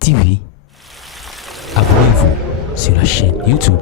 TV. Abonnez-vous sur la chaîne YouTube.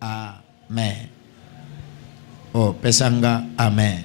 Amen. Oh, pesanga amen.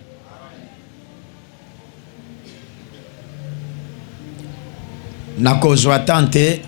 Nakozwa tante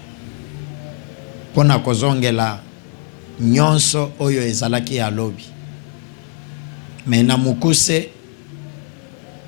pona kozongela nyonso oyo ezalaki ya lobi. Mais na mukuse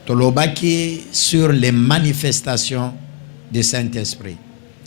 tolobaki sur les manifestations du Saint-Esprit.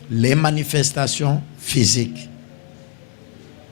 Les manifestations physiques.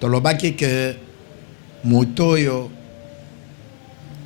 Tolobaki que mutoyo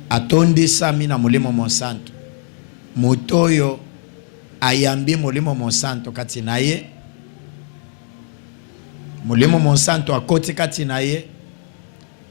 atondisami na mulimo monsanto. Mutoyo ayambi mulimo monsanto kati na ye. Mulimo monsanto akoti kati na ye.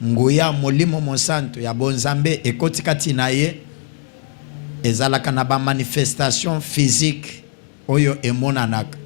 Nguya mulimo monsanto ya bonzambe ekoti kati na ye. Ezalaka na ba manifestation physique oyo emonanaka.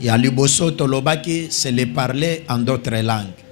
Ya liboso tolobaki c'est le parler en d'autres langues.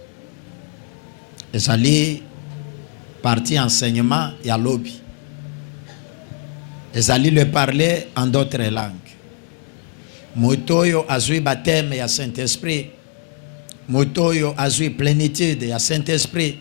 Ezali partie enseignement ya lobi. Ezali le parler en d'autres langues. Motoyo azui baptême ya Saint-Esprit. Motoyo azui plénitude ya Saint-Esprit.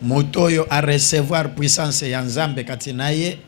Motoyo a recevoir puissance ya Nzambe katina ye.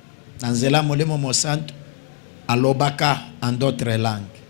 Nanzela molimo mosanto alobaka en d'autres langues.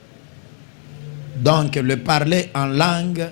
Donc le parler en langue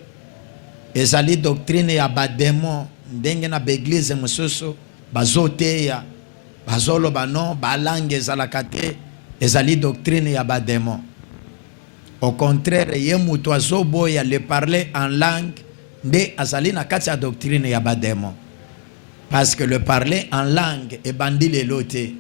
ezali doctrine ya badémon ndenge na beglise mususu bazoteya bazolo bano balangue ezalaka te ezali doctrine ya badémon. Au contraire ye mutu azoboya le parler en langue nde azali na kati ya doctrine ya badémon. Parce que le parler en langue ebandi lelo te.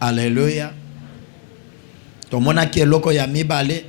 Alléluia. Tomonaki eloko ya mibale.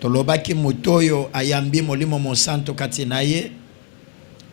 Tolobaki mutoyo ayambi molimo monsanto kati na ye.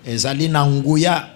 Ezali na nguya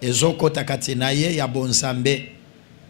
ezokota kati na ye ya bonzambe.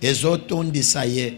Ezotondisa ye.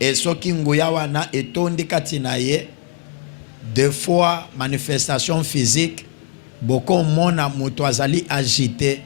Esoki nguya wana etondi kati na ye. Deux fois manifestation physique. Boko mona muto azali agité.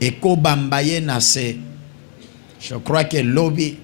Eko bambaye na se. Je crois que lobby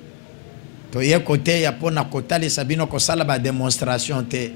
toye kote ya pona kotali sabino kosala ba démonstration te.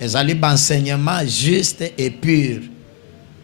Ezali ba enseignement juste et pur.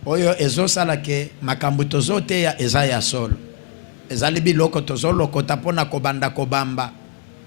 Oyo ezo sala ke makambu tozo te ya ezaya solo. Ezali biloko tozo lokota pona kobanda kobamba.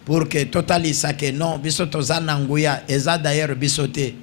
Pour que totali sa ke non biso tozana nguya eza d'ailleurs biso te.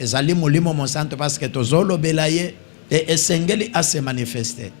Ezali mulimo monsanto parce que tozo lobelaye et esengeli a se manifester.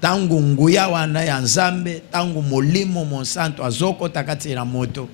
Tangu nguya wana ya Nzambe, tangu molimo monsanto azoko takati na moto,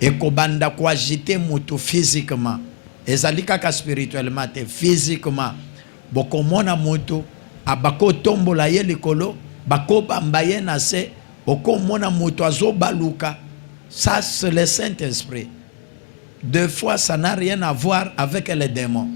ekobanda kwa agiter moto physiquement. Ezali kaka spirituellement te, physiquement. Boko mona moto, abako tombola ye likolo, bako bambaye na se, boko mona moto azo baluka. Ça c'est le Saint-Esprit. Deux fois ça n'a rien à voir avec les démons.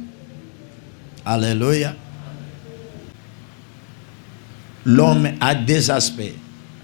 Alléluia. L'homme a deux aspects,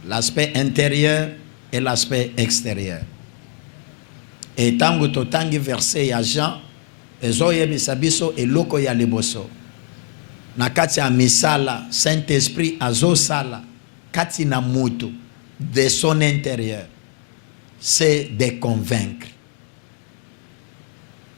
l'aspect intérieur et l'aspect extérieur. Et tango to tangi verset ya Jean, ezoye bisabiso eloko ya liboso. Na kati ya misala, Saint-Esprit azo sala, kati na mutu, de son intérieur, c'est de convaincre.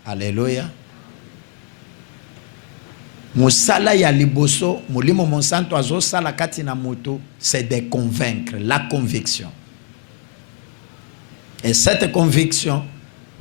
Alléluia. Musala ya liboso, mulimo monsanto azo sala kati na moto, c'est de convaincre, la conviction. Et cette conviction,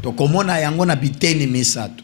tokomona yango na biteni misato.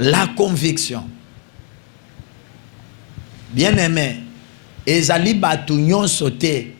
La conviction. Bien-aimé, ezali batu nyonso te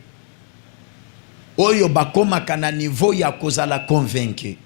oyo bakomaka na niveau ya kozala convaincu.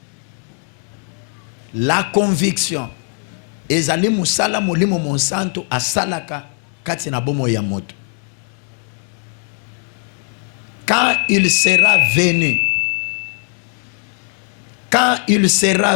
La conviction. Ezali musala molimo monsanto asalaka kati na bomo ya moto. Quand il sera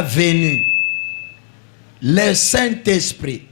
venu, le Saint-Esprit,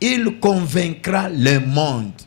il convaincra le monde.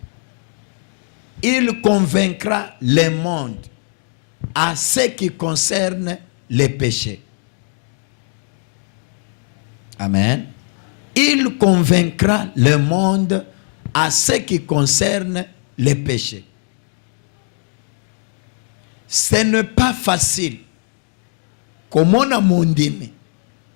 Il convaincra le monde à ce qui concerne les péchés. Amen. Il convaincra le monde à ce qui concerne les péchés. Ce n'est pas facile. Komona mondimi,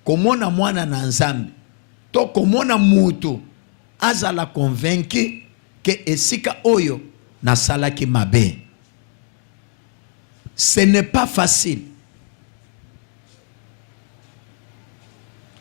komona mwana na nzambe, to komona mutu azala convaincu que esika oyo na salaki mabe. Ce n'est pas facile.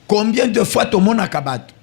Combien de fois to mona kabato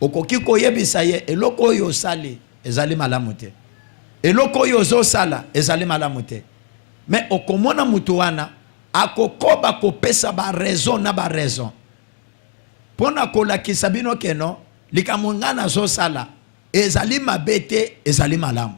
okoki koyebisa ye eloko oyo sali ezali malamu te, eloko oyo ozosala ezali malamu te, mais okomona mutu wana akokoba kopesa ba raison na ba raison pona kolakisa bino keno likambo nga nazosala ezali mabe te ezali malamu.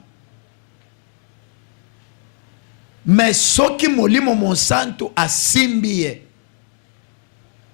Mais soki molimo monsanto asimbi ye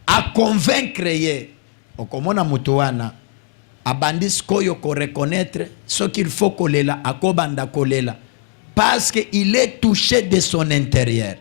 a convaincre ye, okomona mutu wana abandis koyo ko reconnaître ce qu'il faut kolela akobanda kolela parce que il est touché de son intérieur.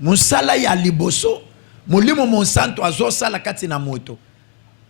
Musala ya liboso molimo monsanto azosala kati na moto,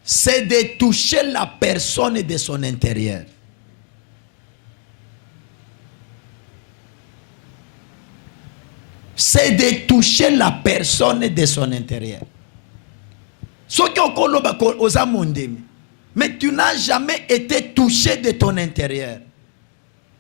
c'est de toucher la personne de son intérieur. C'est de toucher la personne de son intérieur. Mais tu n'as jamais été touché de ton intérieur.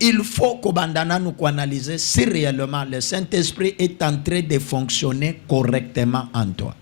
Il faut qu'Obandana nous analyser si réellement le Saint-Esprit est en train de fonctionner correctement en toi.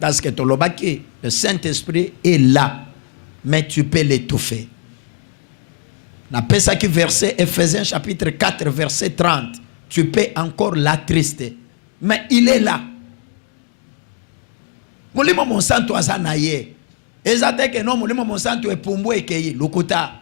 Parce que le Saint-Esprit est là, mais tu peux l'étouffer. Dans verset Ephésiens chapitre 4, verset 30. Tu peux encore l'attrister. Mais il est là. Molimo monsanto azanaye. Ezate que non, molimo monsanto est pumbo et keyi. Lukuta.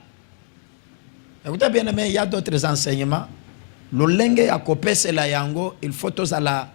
Écoutez bien, mais il y a d'autres enseignements. Lolenge a kopese la yango, il faut tous à la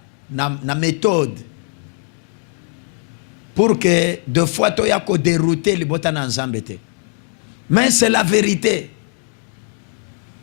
méthode. Pour que deux fois tu ya ko dérouter les botan ensemble. Mais c'est la vérité.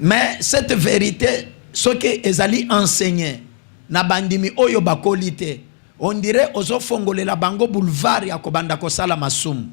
Mais cette vérité, ce que ezali enseigné na bandimi oyo bakolite, on dirait ozo fongole la bango boulevard ya kobanda kosala masum.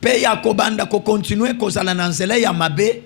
Pe ya kobanda ko continuer kozala na nzela ya mabe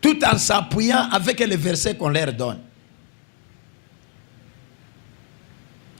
tout en s'appuyant avec les versets qu'on leur donne.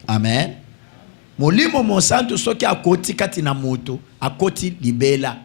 Amen. Molimo monsanto soki akoti kati na moto, akoti libela,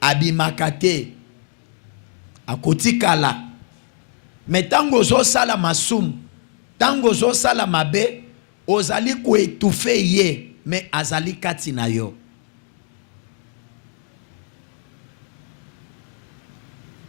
abimakate, akoti kala. Mais tango zo sala masum, tango zo sala mabe, ozali ko étouffer ye, mais azali kati na yo.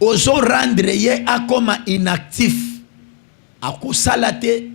Ozo rendre ye akoma inactif, ako salate,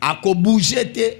ako bougete,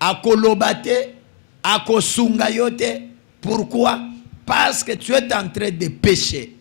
ako lobate, ako sungayote. Pourquoi? Parce que tu es en train de pécher.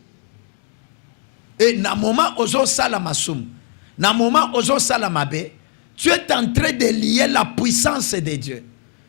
Et na moment ozo sala masum, na moment ozo sala mabe, tu es en train de lier la puissance de Dieu.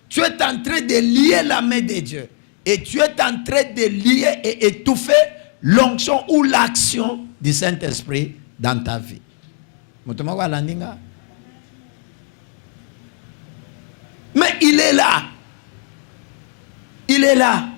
Tu es en train de lier la main de Dieu. Et tu es en train de lier et étouffer l'onction ou l'action du Saint-Esprit dans ta vie. Mais il est là. Il est là.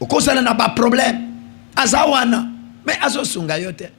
Au cause n'a pas de problème. Azawana. Mais azo sunga yote.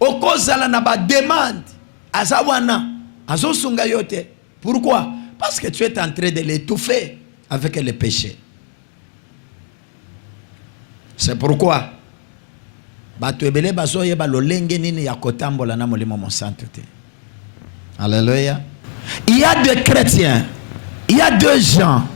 Au cause n'a pas de demande. Azawana. Azo sunga yote. Pourquoi? Parce que tu es en train de l'étouffer avec le péché. C'est pourquoi Alléluia. Il y a des chrétiens, il y a des gens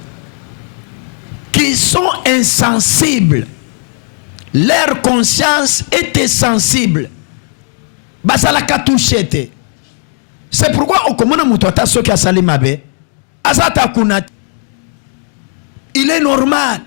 qui sont insensibles. Leur conscience est sensible. C'est pourquoi il est normal,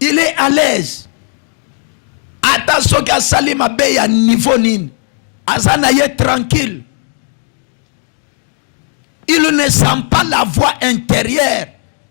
il est à l'aise. Attention qu'à Salima Bey à niveau nin. Azanaye tranquille. Il ne sent pas la voix intérieure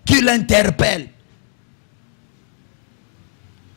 qui l'interpelle.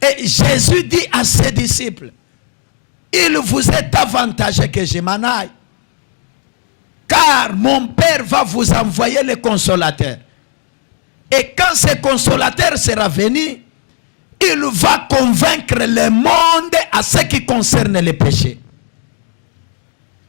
Et Jésus dit à ses disciples, il vous est avantageux que je m'en aille. Car mon Père va vous envoyer le consolateur. Et quand ce consolateur sera venu, il va convaincre le monde à ce qui concerne les péchés.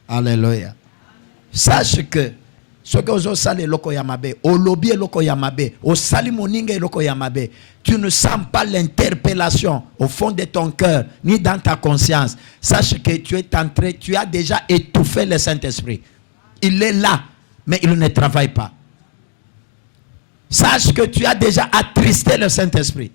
Alléluia. Sache que ce que vous savez, loko yamabe, au lobby loko yamabe, au salimoninge loko yamabe, tu ne sens pas l'interpellation au fond de ton cœur, ni dans ta conscience. Sache que tu as déjà étouffé le Saint-Esprit. Il est là, mais il ne travaille pas. Sache que tu as déjà attristé le Saint-Esprit.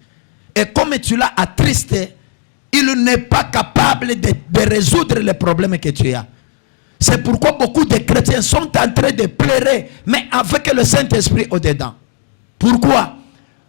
Et comme tu l'as attristé, il n'est pas capable de résoudre les problèmes que tu as. C'est pourquoi beaucoup de chrétiens sont en train de pleurer, mais avec le Saint-Esprit au-dedans. Pourquoi?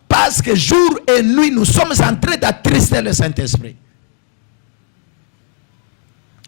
Parce que jour et nuit, nous sommes en train d'attrister le Saint-Esprit.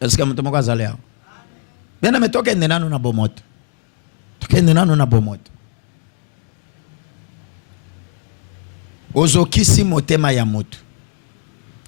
Est-ce que vous avez dit? Bien, mais toi, tu es un bon mot. Tu es un bon mot. Ozokisi motema ya moto.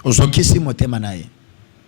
Ozokisi motema na ye.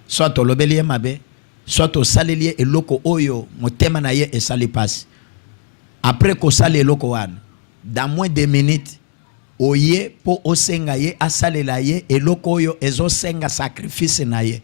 Soit olobeli mabe, soit osaleli eloko oyo motema na ye esali pasi. Après ko sali eloko wana, dans moins de minutes, oye po osenga ye asalela ye eloko oyo ezosenga sacrifice na ye.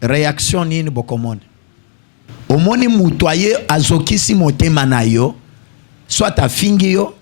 Réaction nini bokomone? Omoni mutu aye azokisi motema na yo, soit afingi yo,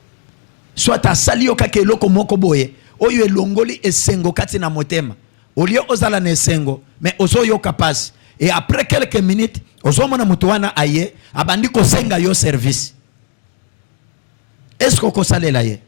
soit asali yo kake eloko moko boye oyo elongoli esengo kati na motema olio ozala na esengo mais ozo yo kapasi et après quelques minutes ozo mona mutu wana aye abandi kosenga yo service. Est-ce que okosalela ye?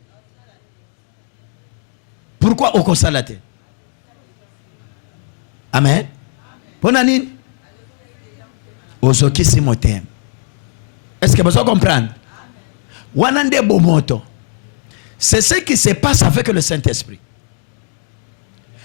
Pourquoi okosala te? Amen. Pona nini? Ozokisi motema. Est-ce que vous comprenez? Wanande bomoto. C'est ce qui se passe avec le Saint-Esprit.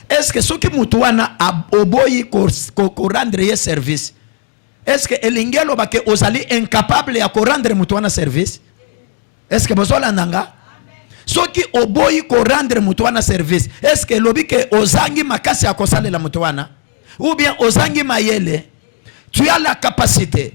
Est-ce que ceux qui mutuana oboyi ko rendre service? Est-ce que elingelo bake ozali incapable ya ko rendre mutuana service? Est-ce que bozola nanga? Ceux qui oboyi ko rendre mutuana service, est-ce que lobi ke ozangi makasi ya kosale la mutuana? Ou bien ozangi mayele? Tu as la capacité.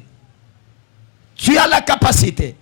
Tu as la capacité.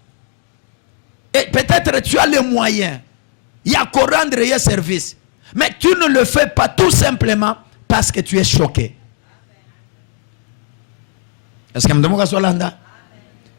Et peut-être tu as les moyens. Il y a qu'à rendre un service. Mais tu ne le fais pas tout simplement parce que tu es choqué. Est-ce que je me dis?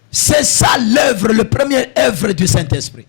C'est ça l'œuvre, le premier œuvre du Saint-Esprit.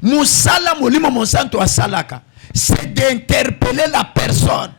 Moussala molimo monsanto asalaka. C'est d'interpeller la personne.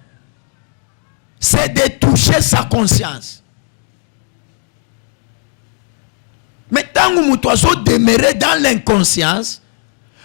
C'est de toucher sa conscience. Mais tant que nous devons demeurer dans l'inconscience,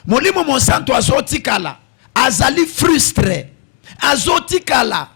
molimo monsanto azotikala, azali frustré, azotikala,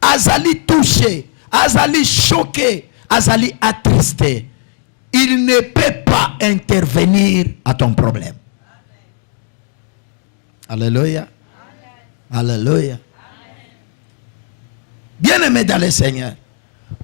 azali touché, azali choqué, azali attristé. Il ne peut pas intervenir à ton problème. Alléluia. Alléluia. Bien-aimé dans le Seigneur,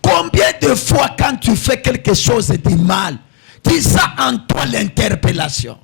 combien de fois quand tu fais quelque chose de mal, tu sens en toi l'interpellation?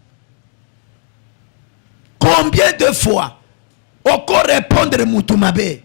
Combien de fois encore répondre Moutumabe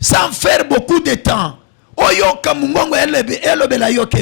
sans faire beaucoup de temps?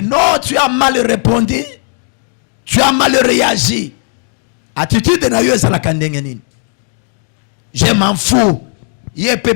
Non, tu as mal répondu, tu as mal réagi. Attitude de Nayo est la kandengenine. Je m'en fous.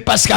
Parce que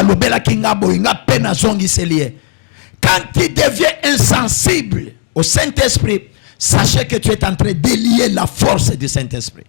quand tu deviens insensible au Saint-Esprit, sachez que tu es en train de délier la force du Saint-Esprit.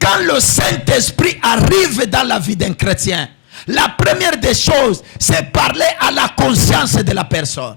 Quand le Saint-Esprit arrive dans la vie d'un chrétien, la première des choses, c'est parler à la conscience de la personne.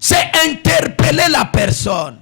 C'est interpeller la personne.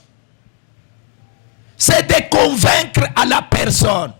C'est de convaincre à la personne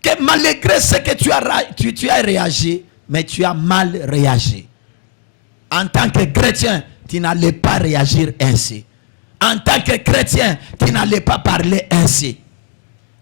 que malgré ce que tu as réagi, mais tu as mal réagi. En tant que chrétien, tu n'allais pas réagir ainsi. En tant que chrétien, tu n'allais pas parler ainsi.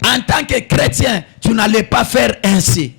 En tant que chrétien, tu n'allais pas faire ainsi.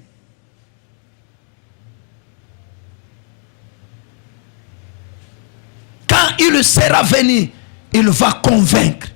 Quand il sera venu, il va convaincre.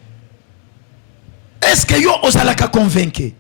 Est-ce que yo osalaka convaincu?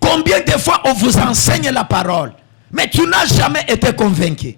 Combien de fois on vous enseigne la parole, mais tu n'as jamais été convaincu?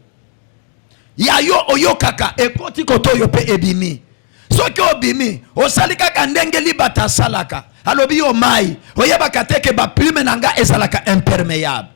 ya yo oyokaka ekoti koto yo pe ebimi. Soki obimi osalika kandenge libata salaka alobi yo mai oyebaka teke ba plume nanga ezalaka imperméable.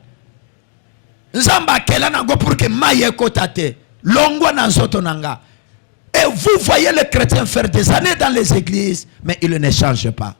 Nzamba kela nango pour que mai ekota te longwa na nzoto nanga. Et vous voyez les chrétiens faire des années dans les églises, mais ils ne changent pas.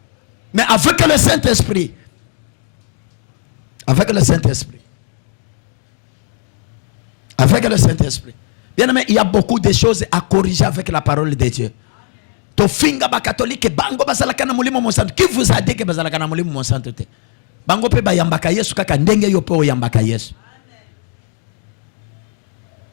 Mais avec le Saint-Esprit, avec le Saint-Esprit, bien aimé, il y a beaucoup de choses à corriger avec la parole de Dieu. Tofinga ba catholique bango bazalaka na mulimo monsanto. Qui vous a dit que bazalaka na mulimo monsanto te? Bango pe ba yambaka Yesu kaka ndenge yo pe yambaka Yesu.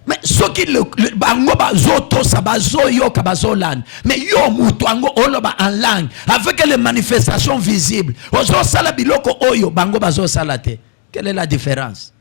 Mais ce qui le bango bazoto sabazo yo kabazolan mais yo mutu ango oloba en langue avec les manifestations visibles ozo sala biloko oyo bango bazo salate. Quelle est la différence?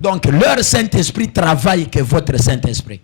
Donc leur Saint-Esprit travaille que votre Saint-Esprit.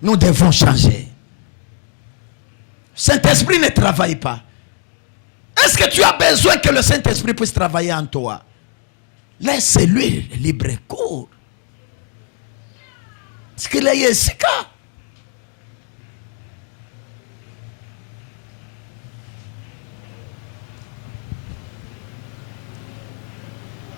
Nous devons changer. Saint-Esprit ne travaille pas. Est-ce que tu as besoin que le Saint-Esprit puisse travailler en toi? Laisse-lui le libre cours. Ce qu'il est ici.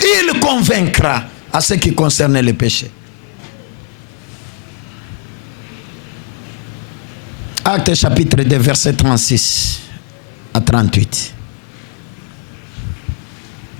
Il convaincra à ce qui concerne le péché. Acte chapitre 2, verset 36 à 38.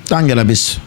Tangelabis.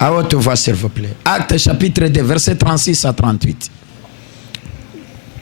À haute voix, s'il vous plaît. Acte chapitre 2, verset 36 à 38.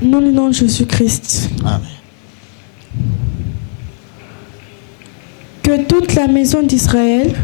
Nous le nom de Jésus-Christ. Amen. Que toute la maison d'Israël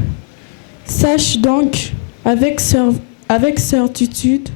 sache donc avec certitude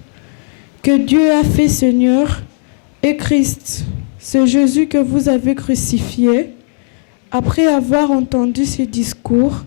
que Dieu a fait Seigneur et Christ, ce Jésus que vous avez crucifié. Après avoir entendu ces discours,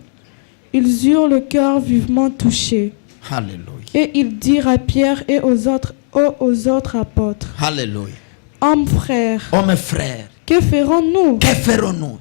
ils eurent le cœur vivement touché. Alléluia. Et ils dirent à Pierre et aux autres apôtres. Alléluia. Hommes frères. Hommes frères. Que ferons-nous? Que ferons-nous?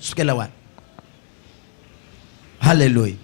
Alléluia.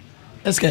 Est-ce que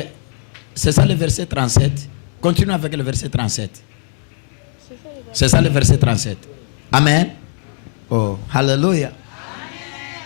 c'est ça le verset 37? Continue avec le verset 37. C'est ça le verset 37. Amen. Oh, Alléluia.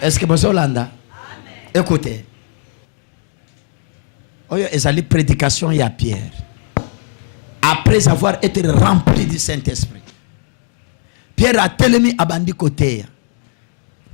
Est-ce que vous avez écoutez. Ils allaient prédication à Pierre. Après avoir été rempli du Saint-Esprit. Pierre a tellement abandi côté.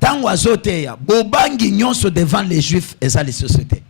Tant azoteya, bobangi nyonso devant les Juifs et les sociétés.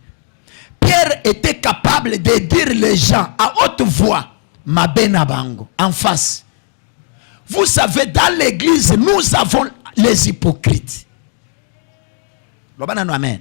Pierre était capable de dire les gens à haute voix, Mabena Bango, en face. Vous savez, dans l'église, nous avons les hypocrites. Amen.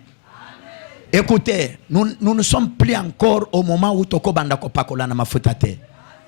Écoutez, nous ne sommes plus encore au moment où toko bandako pakola na mafutate.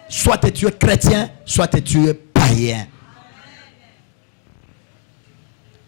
Soit tu es chrétien, soit tu es païen.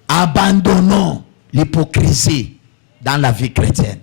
Abandonnons l'hypocrisie dans la vie chrétienne.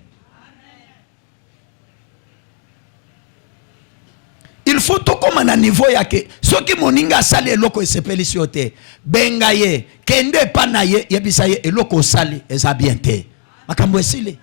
Il faut tout comme un niveau yake. Ce qui moninga sali eloko esepeli siote. Bengaye, kende panaye yebisaye eloko sali esabiente. Makambo esili.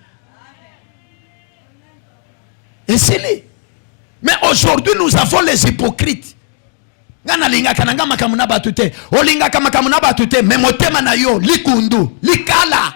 Esili. Mais aujourd'hui nous avons les hypocrites. Ngana linga kananga makamuna batute. Olinga kamakamuna batute. Memotema na yo likundu, likala.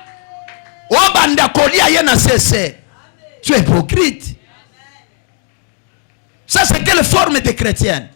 Obanda kolia yena sese. Tu es hypocrite. Ça, c'est quelle forme de chrétienne?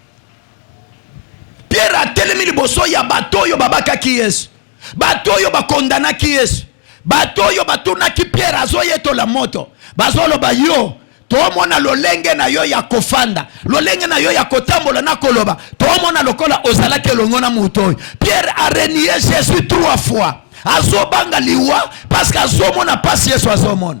Pierre a tellement liboso ya batoyo babaka ki Yesu. Batoyo bakondana ki Yesu. Batoyo batuna ki Pierre azoye to la moto. Bazolo ba yo. Tomona lolenge na yo ya kofanda. Lolenge na yo ya kotambola na koloba. Tomona lokola ozala ke longona mutoyo. Pierre a renié Jésus 3 fois. Azobanga liwa parce qu'azomona pas Yesu azomona.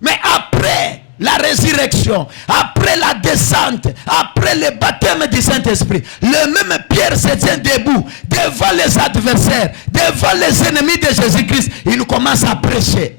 Mais après la résurrection, après la descente, après le baptême du Saint-Esprit, le même Pierre se tient debout devant les adversaires, devant les ennemis de Jésus-Christ. Il commence à prêcher.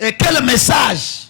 Et quel message?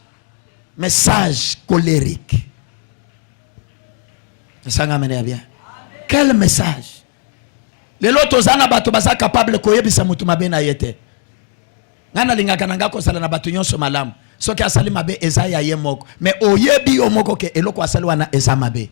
Message colérique. Ça m'amène bien. Quel message? Les lotos zana bato basa capable koyebisa mutu mabena yete. ngana lingaka nanga ko sala na batu nyonso malamu soki asali mabe eza ya ye moko mais oyebi yo moko ke eloko asali wana eza mabe.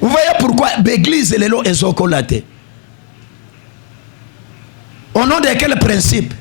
Vous voyez pourquoi l'église est là et au nom de quel principe?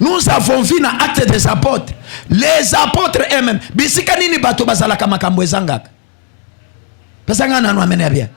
Nous avons vu dans l'acte des apôtres, les apôtres eux-mêmes, bisika nini bato bazalaka makambo ezangaka. Pesa ngana no amene bien.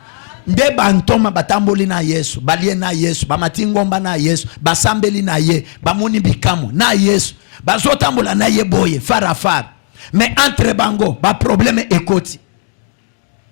Nde bantoma batamboli na Yesu, balie na Yesu, bamatingomba na Yesu, basambeli na ye, bamoni bikamu na Yesu, bazotambola na ye boye, farafar. Mais entre bango, ba problème ekoti.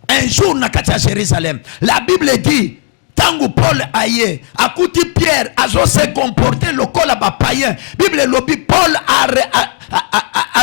Un jour na katia Jérusalem, la Bible dit tangu Paul aye akuti Pierre azo se comporter le col ba païen. Bible lobi Paul a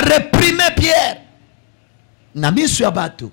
réprimé Pierre. Na misu ya bato.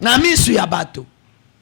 Na misu ya bato.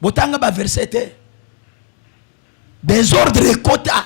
Botanga ba verset désordre kota.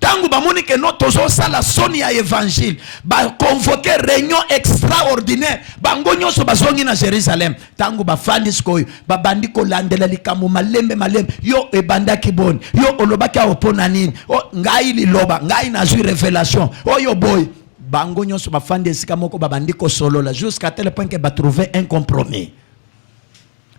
Tangu ba moni ke no tozo sala soni ya évangile ba convoquer réunion extraordinaire bango nyonso bazongi na Jérusalem tangu ba fandi skoyo ba bandi ko landela likamu malembe yo ebandaki bon yo olobaki opona nini o ngai liloba ngai na ju révélation yo boy bango nyonso ba fandi esika moko ba bandi ko solola jusqu'à tel point que ba trouver un compromis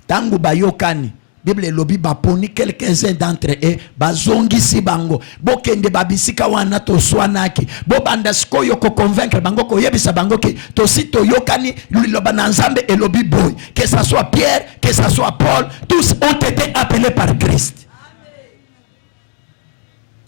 tangu ba yokani Bible lobi baponi quelques-uns d'entre eux bazongisi bango bokende babisika wana to swanaki bo banda skoyo ko convaincre bango ko yebisa bango ki to sito yokani liloba na nzambe et lobi boy que ça soit Pierre que ça soit Paul tous ont été appelés par Christ.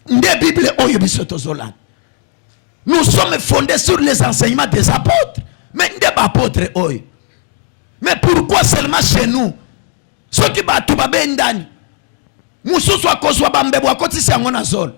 Nde Bible oyo biso tozola. Nous sommes fondés sur les enseignements des apôtres mais nde ba apôtres oyo. Mais pourquoi seulement chez nous? Ce qui va tout babe ndani. Mususu akozwa bambebo akotisi yango na zone.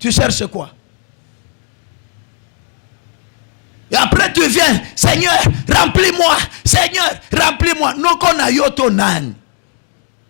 Tu cherches quoi? Et après tu viens, Seigneur, remplis-moi. Seigneur, remplis-moi. Non qu'on a yoto nan.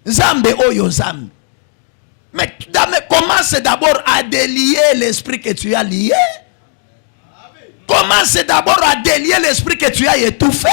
Zambe oyo zambe. Mais commence d'abord à délier l'esprit que tu as lié. Commence d'abord à délier l'esprit que tu as étouffé.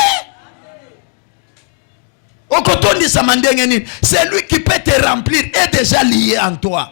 Celui qui peut te remplir est déjà lié en toi.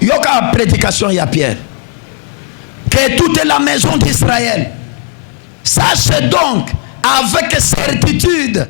Yoka prédication ya Pierre. Que toute la maison d'Israël sache donc avec certitude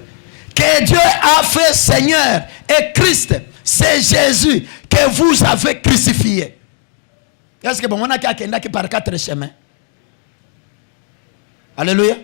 que Dieu a fait Seigneur et Christ, c'est Jésus que vous avez crucifié. Est-ce que bon, on a quelqu'un qui par 4 chemins? Alléluia.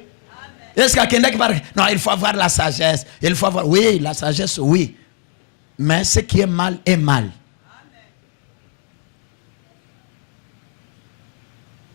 Est-ce qu'il y a quelqu'un qui par... Non, il faut avoir la sagesse. Il faut avoir... Oui, la sagesse, oui. Mais ce qui est mal est mal.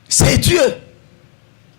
C'est Dieu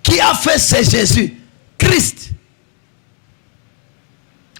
qui a fait c'est Jésus, Christ.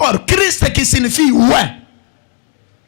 Or, Christ qui signifie ouais.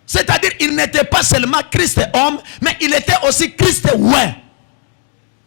C'est-à-dire, il n'était pas seulement Christ homme, mais il était aussi Christ ouais.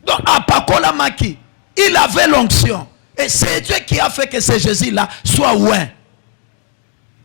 Donc, à Pakola Maki, il avait l'onction. Et c'est Dieu qui a fait que ce Jésus-là soit ouais.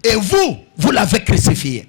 Et vous l'avez crucifié.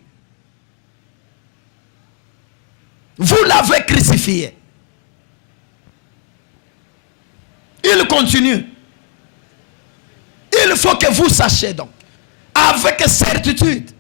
Vous l'avez crucifié. Il continue. Il faut que vous sachiez donc, avec certitude,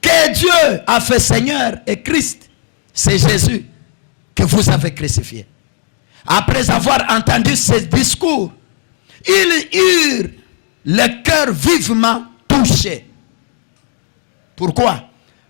que Dieu a fait Seigneur et Christ. C'est Jésus que vous avez crucifié. Après avoir entendu ce discours, ils eurent le cœur vivement touché. Pourquoi?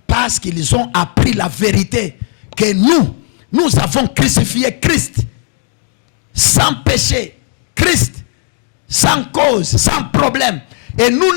Parce qu'ils ont appris la vérité que nous avons crucifié Christ sans péché, Christ sans cause, sans problème. Et nous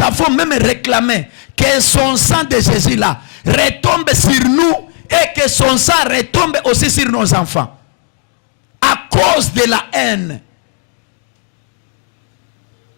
avons même réclamé que son sang de Jésus là retombe sur nous et que son sang retombe aussi sur nos enfants. À cause de la haine.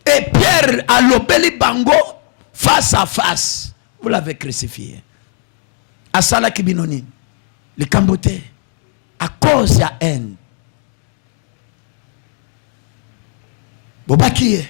Et Pierre a l'obéli bango face à face. Vous l'avez crucifié. Asala kibinoni. Le camboté. À cause de la haine. Bobaki.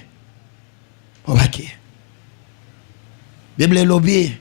Bible lobby.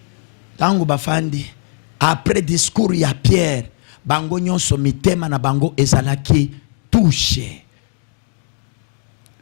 Tangu bafandi. Après discours ya Pierre. Bango nyonso mitema na bango ezalaki touché.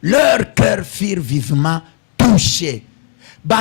Leur cœur furent vivement touchés.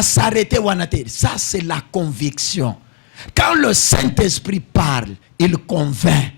S'arrêter wanate. Ça c'est la conviction. Quand le Saint-Esprit parle, il convainc.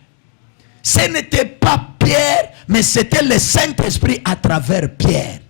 Ce n'était pas Pierre, mais c'était le Saint-Esprit à travers Pierre.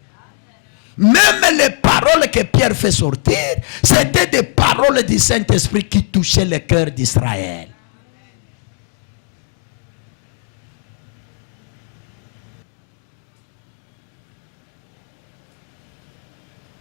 Même les paroles que Pierre fait sortir, c'était des paroles du Saint-Esprit qui touchaient le cœur d'Israël.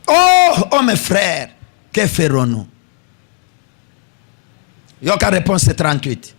Oh mes frères, que ferons-nous? Yoka réponse 38.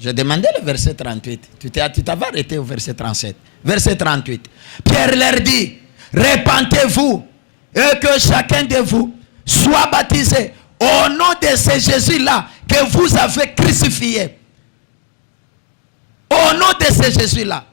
J'ai demandé le verset 38. Tu t'avais arrêté au verset 37. Verset 38. Pierre leur dit, répentez-vous et que chacun de vous soit baptisé au nom de ce Jésus-là que vous avez crucifié. Au nom de ce Jésus-là,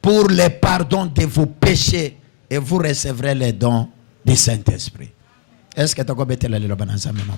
pour le pardon de vos péchés, et vous recevrez les dons du Saint-Esprit. Est-ce que tu as compris le lilobananza même?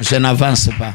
Je n'avance pas.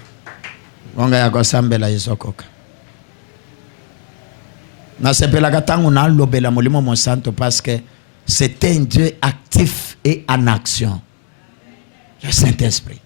Parce que c'est un Dieu actif et en action. Le Saint-Esprit.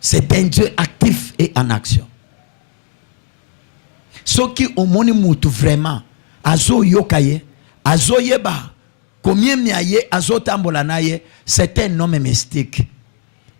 C'est un Dieu actif et en action. Ce qui au moni mutu vraiment azo yokaye azo yeba combien miaye azo tambola naye, c'est un homme mystique.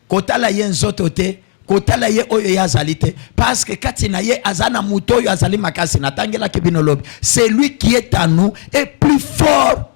Kotala ye nzotote kotala ye oyo yazalite parce que katina ye azana muto yo azali makasi na tangela kibinolobi, celui qui est en nous est plus fort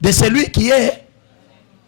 de celui qui est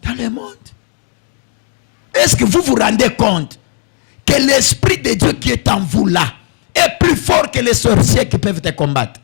dans le monde. Est-ce que vous vous rendez compte que l'Esprit de Dieu qui est en vous là est plus fort que les sorciers qui peuvent te combattre?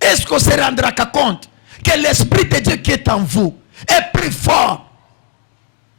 Est-ce qu'on se rendra compte que l'Esprit de Dieu qui est en vous est plus fort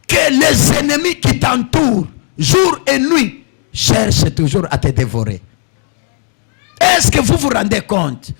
que les ennemis qui t'entourent jour et nuit cherchent toujours à te dévorer? Est-ce que vous vous rendez compte?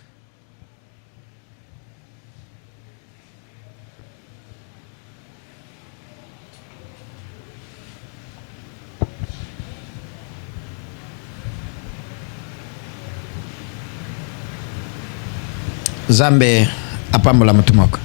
Zambe apambola mutumoko.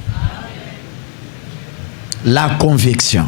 La conviction,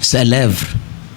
c'est l'œuvre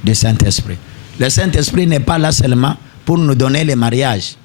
du Saint-Esprit. Le Saint-Esprit n'est pas là seulement pour nous donner le mariage.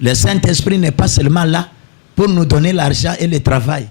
Le Saint-Esprit n'est pas seulement là pour nous donner l'argent et le travail.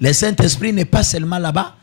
Le Saint-Esprit n'est pas seulement là-bas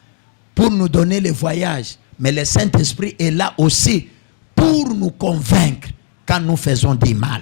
pour nous donner le voyage. Mais le Saint-Esprit est là aussi pour nous convaincre quand nous faisons du mal.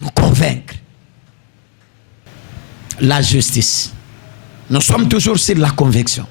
Nous convaincre. La justice. Nous sommes toujours sur la conviction.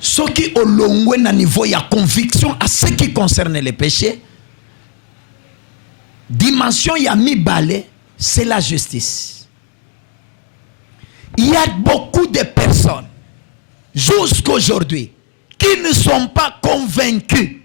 Ce qui au long na niveau il y a conviction à ce qui concerne les péchés. Dimension il y a mis balai, c'est la justice. Il y a beaucoup de personnes jusqu'aujourd'hui qui ne sont pas convaincus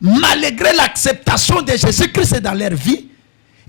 malgré l'acceptation de Jésus-Christ dans leur vie.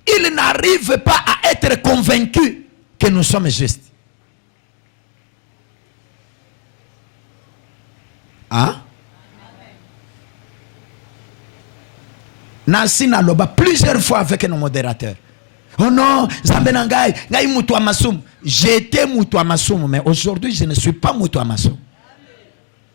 Ils n'arrivent pas à être convaincus que nous sommes justes. Hein? Nancy Naloba plusieurs fois avec nos modérateurs. Oh non, Zambenangai, Ngai Moutoua Massoum. J'étais Moutoua Massoum, mais aujourd'hui je ne suis pas Moutoua Massoum.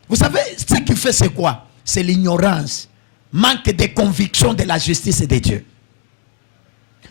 Vous savez, ce qui fait c'est quoi? C'est l'ignorance, manque de conviction de la justice de Dieu.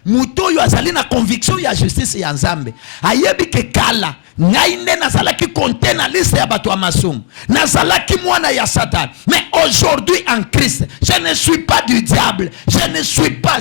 Muto yo azali na conviction ya justice ya Nzambe. Ayebi ke kala ngai nde nazalaki compter na liste ya bato ya masumu. Nazalaki mwana ya Satan. Mais aujourd'hui en Christ, je ne suis pas du diable. Je ne suis pas.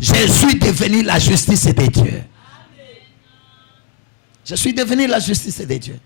Je suis devenu la justice de Dieu. Je suis devenu la justice de Dieu.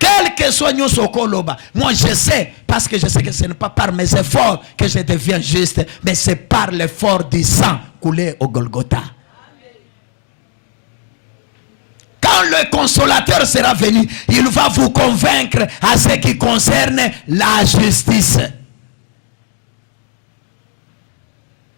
Quel que soit nous sokoloba, moi je sais, parce que je sais que ce n'est pas par mes efforts que je deviens juste, mais c'est par l'effort du sang coulé au Golgotha. Quand le consolateur sera venu, il va vous convaincre à ce qui concerne la justice.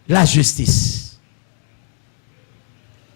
la justice.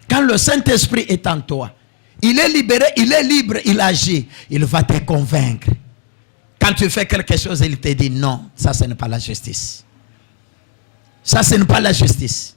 Quand le Saint-Esprit est en toi, il est libéré, il est libre, il agit. Il va te convaincre. Quand tu fais quelque chose, il te dit non, ça ce n'est pas la justice. Ça ce n'est pas la justice.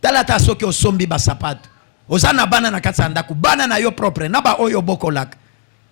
Talata soki osombi ba sapato. Ozana bana na katsanda ku bana na yo propre na ba oyo bokolaka.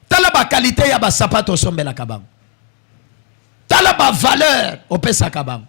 Tala ba qualité ya ba sapato osombela kabango. Tala ba valeur opesa kabango.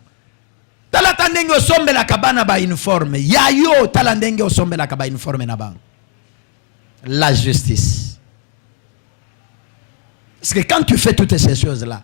Tala tandenge osombela kabana ba uniforme. Ya yo tala ndenge osombela kaba uniforme na bango. La justice. Parce que quand tu fais toutes ces choses-là,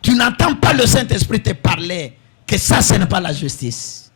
tu n'entends pas le Saint-Esprit te parler que ça, ce n'est pas la justice.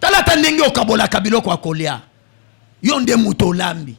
Talata ndenge okabola kabilo kwa kolia. Yonde muto lambi.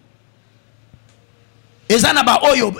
Ezana ba oyo,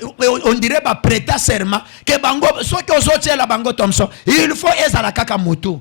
on dirait ba prêta serment que bango, soit que osotie la bango Thompson, il faut ezala kaka mutu.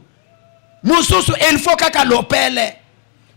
Mususu, il faut kaka lopele.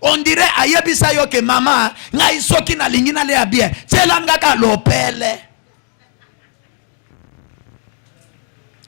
On dirait ayebisa yo que mama ngai soki na lingina le bien tselanga ka lopele.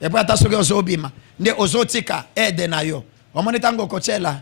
Et puis ata soki ozobima nde ozotika ede na yo. Omoni tango kochela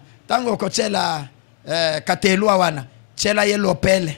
katelua wana chela ye lopele.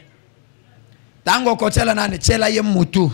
Tango kochela nani chela ye mutu.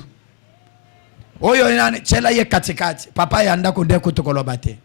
Oyo nani chela ye katikati. Papa yanda kunde kutukolobate.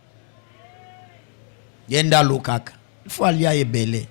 Yenda lukaka. Il faut aller à ebele.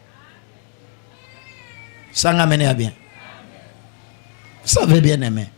Ça m'a mené à bien. Vous savez bien aimé.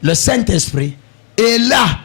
Le Saint-Esprit est là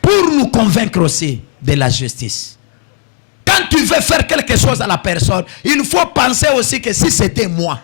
pour nous convaincre aussi de la justice. Quand tu veux faire quelque chose à la personne, il faut penser aussi que si c'était moi.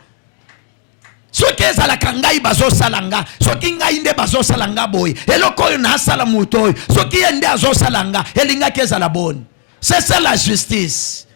Ce qui est à la kangai bazo salanga, ce qui est bazo salanga boy, et le koy na salamutoy, ce qui est bazo salanga, et l'inga qui est à la bonne. C'est ça la justice.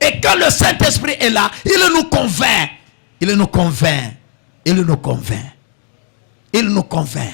Et quand le Saint-Esprit est là, il nous convainc. Il nous convainc. Il nous convainc. Il nous convainc.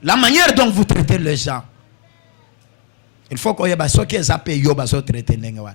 La manière dont vous traitez les gens. Il faut qu'on y ait ceux qui ont payé yo baso traiter les gens.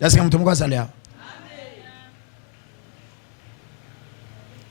Est-ce que vous avez dit?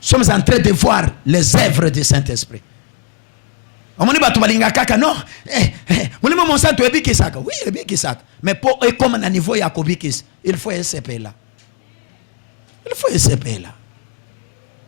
Nous sommes en train de voir les œuvres du Saint-Esprit. On dit que non, oui, mais pour comme à niveau Yakobikis, il faut SCP là. Il faut SCP là.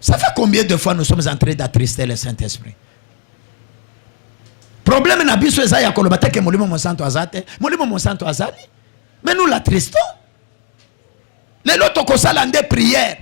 Ça fait combien de fois nous sommes en train d'attrister le Saint-Esprit? Problème n'a pas ça Yakolobate que Molimo Monsanto Azate, Molimo Monsanto Azani. Mais nous l'attristons. Les autres qui ont prières.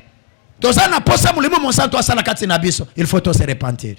Tozana posa Molimo Monsanto Azana Katina Biso, il faut tous se repentir.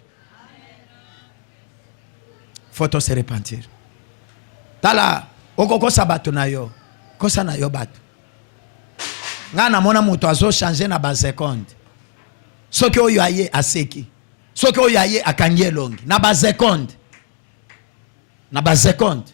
Faut tous se repentir. Tala okoko sabato na yo, kosa na yo batu. Ngana mona muto azo changer na ba seconde. Soki oyo aye aseki. Soki oyo aye akanye longi na ba seconde. Na ba seconde.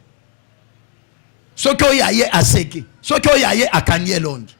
Soki oyo aye aseki. Soki oyo aye akanye longi.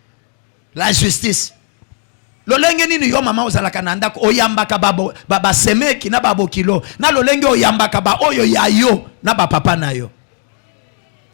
La justice. Lolenge nini yo mama ozalaka na ndako oyambaka baba semeki na babo kilo na lolenge oyambaka ba oyo ya yo na ba papa na yo.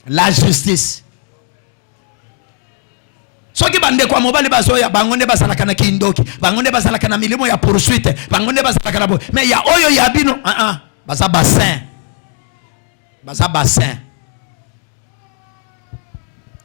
La justice. Soki bande kwa mobali bazoya bangonde bazalaka na kindoki bangonde bazalaka na milimo ya poursuite bangonde bazalaka na bo mais ya oyo ya bino baza bassin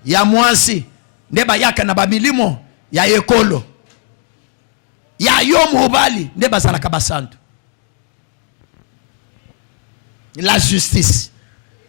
ya mwasi nde bayaka na ba milimo ya ekolo. Ya yo mobali ne bazalaka basantu. La justice.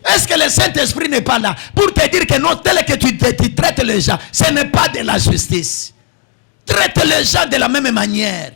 Est-ce que le Saint-Esprit n'est pas là pour te dire que non, tel que tu traites les gens, ce n'est pas de la justice. Traite les gens de la même manière.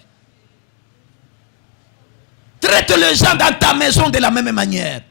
Traite les gens dans ta maison de la même manière.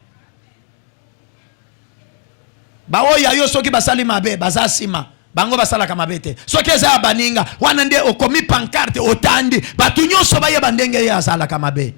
Ba oya yo soki basali mabe bazasima. Bango basala kamabete. Soki eza baninga wana nde okomi pancarte otandi batu nyonso baye bandenge ya sala kamabe.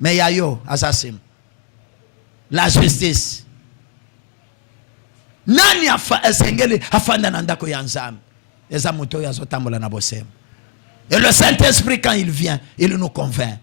Mais ya yo assassin. La justice. Nani esengeli afanda na ndako ya nzambe. Eza muto ya zotambola na bosem. Et le Saint-Esprit quand il vient, il nous convainc.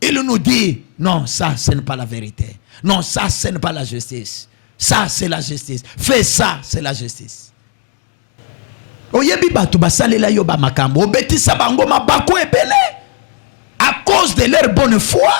Il nous dit non, ça ce n'est pas la vérité. Non, ça ce n'est pas la justice. Ça c'est la justice. Fais ça, c'est la justice. Oyebi batu basalela yo ba makambo obetisa bango mabako ebele à cause de leur bonne foi.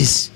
justice.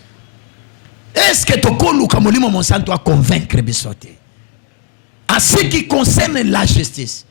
Est-ce que tokoluka molimo monsanto a convaincre bisote? En ce qui concerne la justice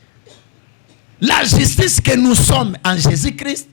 que nous sommes en Jésus-Christ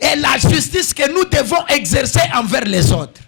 et la justice que nous devons exercer envers les autres.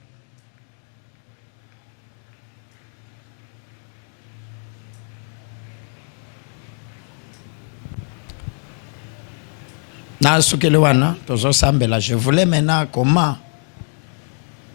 Je voulais maintenant comment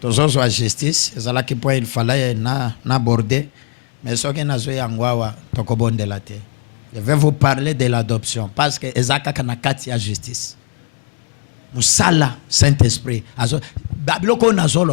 la justice, il fallait aborder, mais ce je vais vous parler de l'adoption parce que la justice. Musala Saint-Esprit.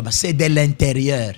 C'est de l'intérieur.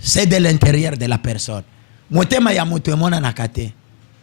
C'est de l'intérieur de la personne.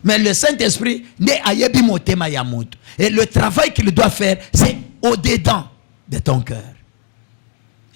Mais le Saint-Esprit n'est ayebi motema ya mutu. Et le travail qu'il doit faire, c'est au-dedans de ton cœur.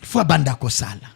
Il faut abanda kosala.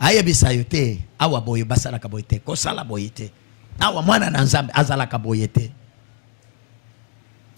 Ayebi sayote, awa boyo basala kaboyete, kosala boyete. Awa mwana na nzambe azala kaboyete.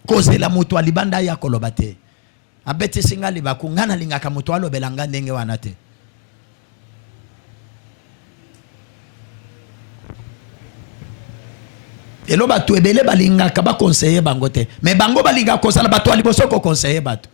Koze la mutu alibanda ya kolobate. Abeti singali baku ngana lingaka mutu alobelanga ndenge wanate. Et là, batu ebele balinga kaba conseiller bangote. Mais bango balinga kosala batu aliboso ko conseiller batu.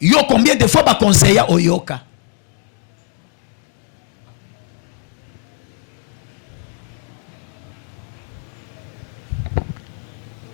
Yo combien de fois ba conseiller oyoka?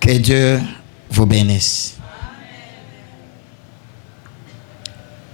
Que Dieu vous bénisse.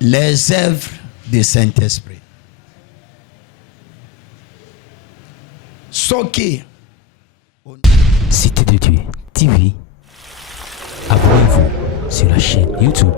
Les œuvres du Saint-Esprit. Soki Cité de Dieu TV. Abonnez-vous sur la chaîne YouTube.